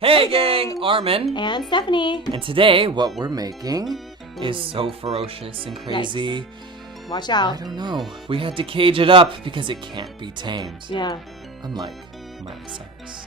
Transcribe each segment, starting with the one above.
Hey gang, Armen and Stephanie. And today what we're making is so ferocious and crazy. Yikes. Watch out. I don't know. We had to cage it up because it can't be tamed. Yeah. Unlike Miley Cyrus.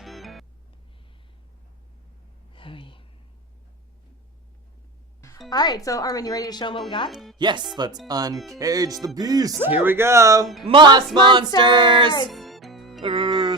Alright, so Armen, you ready to show them what we got? Yes, let's uncage the beast. Here we go. Moss Monsters!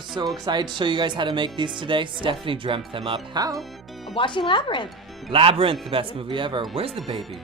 So excited to show you guys how to make these today. Stephanie dreamt them up. How? Watching Labyrinth. Labyrinth, the best movie ever. Where's the baby?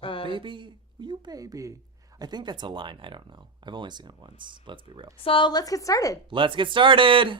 Baby? You baby. I think that's a line. I don't know. I've only seen it once. Let's be real. So let's get started. Let's get started.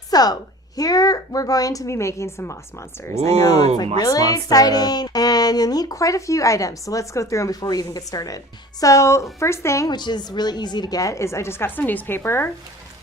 So here we're going to be making some moss monsters. Ooh, I know it's like moss really monster. exciting, and you'll need quite a few items. So let's go through them before we even get started. So first thing, which is really easy to get, is I just got some newspaper.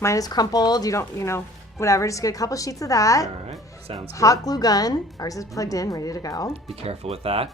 Mine is crumpled. You don't, whatever. Just get a couple sheets of that. All right, sounds good. Hot glue gun. Ours is plugged in, ready to go. Be careful with that.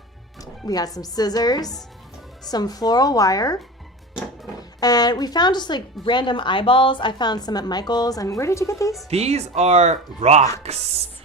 We got some scissors, some floral wire, and we found just like random eyeballs. I found some at Michael's. And where did you get these? These are rocks.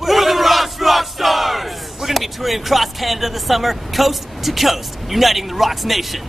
We're the Rocks Rock Stars! We're gonna be touring across Canada this summer, coast to coast, uniting the Rocks Nation.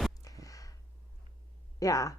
Yeah,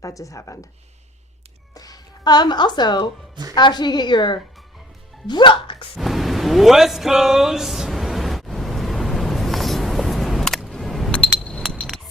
that just happened. Also, after you get your rocks, West Coast!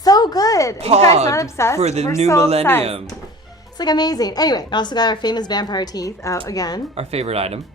so good. You guys not obsessed? For the We're new so millennium. obsessed. It's like amazing. Anyway, I also got our famous vampire teeth out again, Our favorite item.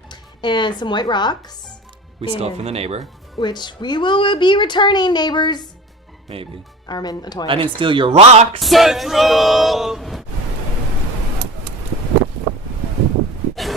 and some white rocks, We stole And- from the neighbor. which we will be returning, neighbors. Maybe. Armen-Atoyan. I didn't steal your rocks. Central!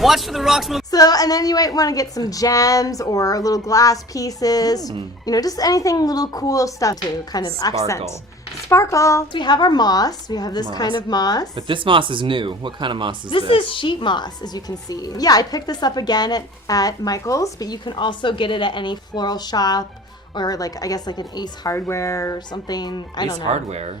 Watch for the rocks move. So, and then you might want to get some gems or little glass pieces. Just anything little cool stuff to kind of Sparkle. accent. Sparkle. We have our moss. We have this Moss. kind of moss. But this moss is new. What kind of moss is This this? is sheet moss, as you can see. Yeah, I picked this up again at Michael's, but you can also get it at any floral shop or like, I guess like an Ace Hardware or something. I Ace don't know. Hardware.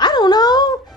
I don't know.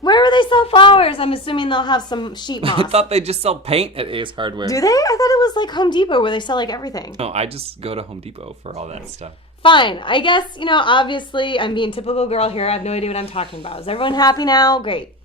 Where do they sell flowers? I'm assuming they'll have some sheet moss. I thought they just sell paint at Ace Hardware. Do they? I thought it was like Home Depot where they sell like everything. No, I just go to Home Depot for all that stuff. Fine. I guess, obviously I'm being typical girl here. I have no idea what I'm talking about. Is everyone happy now? Great.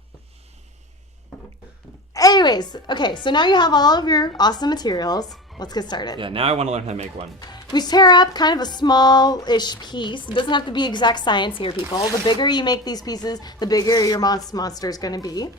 Anyways, okay, so now you have all of your awesome materials. Let's get started. Yeah, now I want to learn how to make one. We tear up kind of a small-ish piece. It doesn't have to be exact science here, people. The bigger you make these pieces, the bigger your monster is going to be.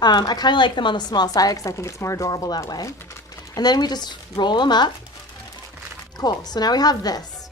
I kind of like them on the small side because I think it's more adorable that way. And then we just roll them up. Cool. So now we have this.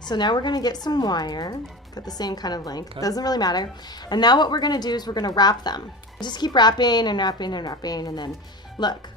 So now we're going to get some wire. Got the same kind of length. Okay. Doesn't really matter. And now what we're going to do is we're going to wrap them. Just keep wrapping and wrapping and wrapping. And then, look,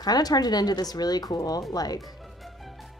kind of turned it into this really cool,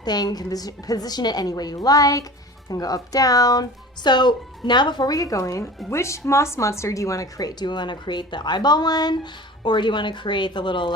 thing. You can position it any way you like. You can go up, down. So now before we get going, which moss monster do you want to create? Do you want to create the eyeball one? Or do you want to create the little,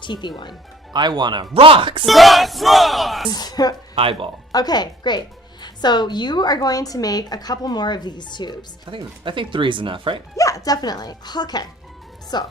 teethy one? I want to rocks! Rocks Rocks! Eyeball. Okay, great. So you are going to make a couple more of these tubes. I think 3 is enough, right? Yeah, definitely. Okay, so.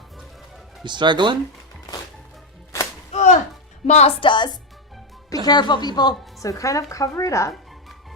You struggling? Ugh, moss dust. Be careful, people. So kind of cover it up,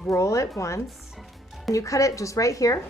roll it once, and you cut it just right here.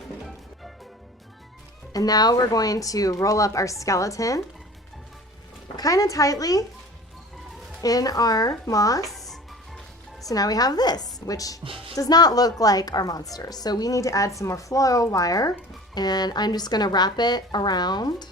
And now we're going to roll up our skeleton kind of tightly in our moss. So now we have this, which does not look like our monsters. So we need to add some more floral wire, and I'm just gonna wrap it around.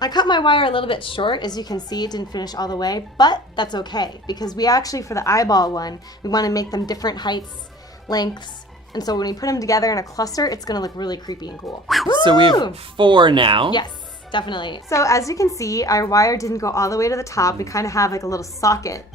I cut my wire a little bit short. As you can see, it didn't finish all the way, but that's okay because we actually, for the eyeball one, we want to make them different heights, lengths, and so when we put them together in a cluster, it's going to look really creepy and cool. So we Woo! have 4 now. Yes, definitely. So as you can see, our wire didn't go all the way to the top. We kind of have like a little socket,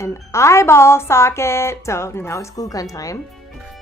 an eyeball socket. So now it's glue gun time.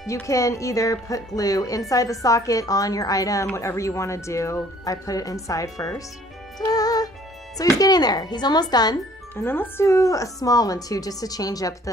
You can either put glue inside the socket on your item, whatever you want to do. I put it inside first. Ta-da! So he's getting there. He's almost done. And then let's do a small one too, just to change up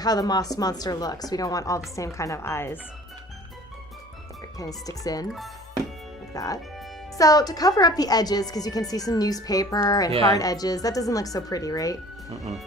how the moss monster looks. We don't want all the same kind of eyes. kind of sticks in like that. So to cover up the edges, because you can see some newspaper and hard edges, that doesn't look so pretty, right?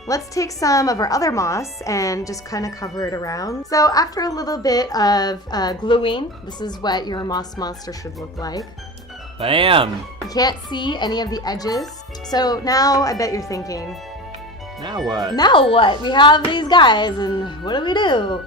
Let's take some of our other moss and just kind of cover it around. So after a little bit of gluing, this is what your moss monster should look like. Bam! You can't see any of the edges. So now I bet you're thinking, Now what? now what? We have these guys and what do we do?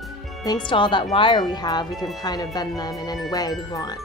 Thanks to all that wire we have, we can kind of bend them in any way we want.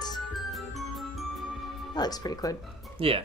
That looks pretty good. Yeah.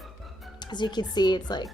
As you can see, it's like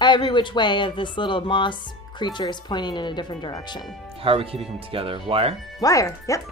every which way of this little moss creature is pointing in a different direction. How are we keeping them together? Wire? Wire, yep.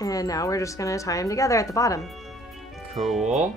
And now we're just gonna tie them together at the bottom. Cool.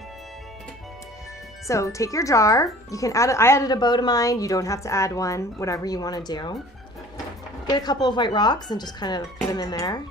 So take your jar. You can add. I added a bow to mine. You don't have to add one. Whatever you want to do. Get a couple of white rocks and just kind of put them in there.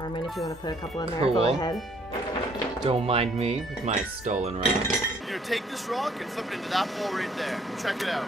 Armen, if you want to put a couple in there, go Cool. ahead. Don't mind me with my stolen rock. You're gonna take this rock and flip it into that hole right there. Check it out.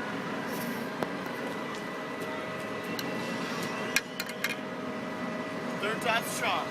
Third time's a charm.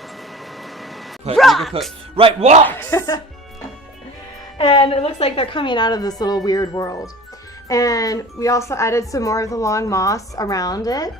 You can put right rocks. And it looks like they're coming out of this little weird world. And we also added some more of the long moss around it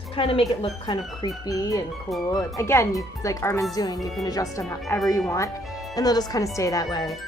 to kind of make it look kind of creepy and cool. Again, like Armen's doing, you can adjust them however you want, and they'll just kind of stay that way.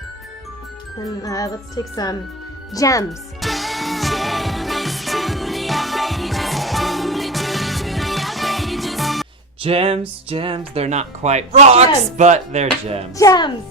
And let's take some gems. Gems, they're not quite rocks, Gems. but they're gems. Gems!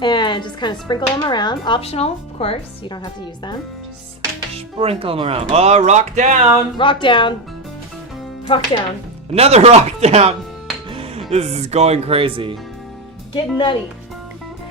And just kind of sprinkle them around. Optional, of course. You don't have to use them. Just sprinkle them around. Oh, rock down! Rock down. Rock down. Another rock down! This is going crazy. Get nutty.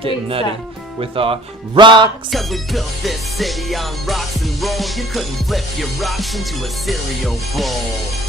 Getting Crazy nutty stuff. with our rocks. Cause we built this city on rocks and roll. You couldn't flip your rocks into a cereal bowl.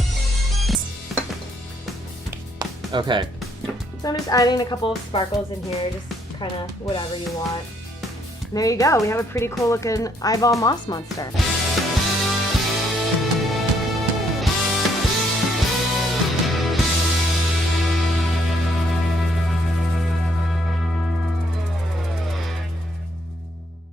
Okay. So I'm just adding a couple of sparkles in here, just kind of whatever you want. And there you go. We have a pretty cool looking eyeball moss monster.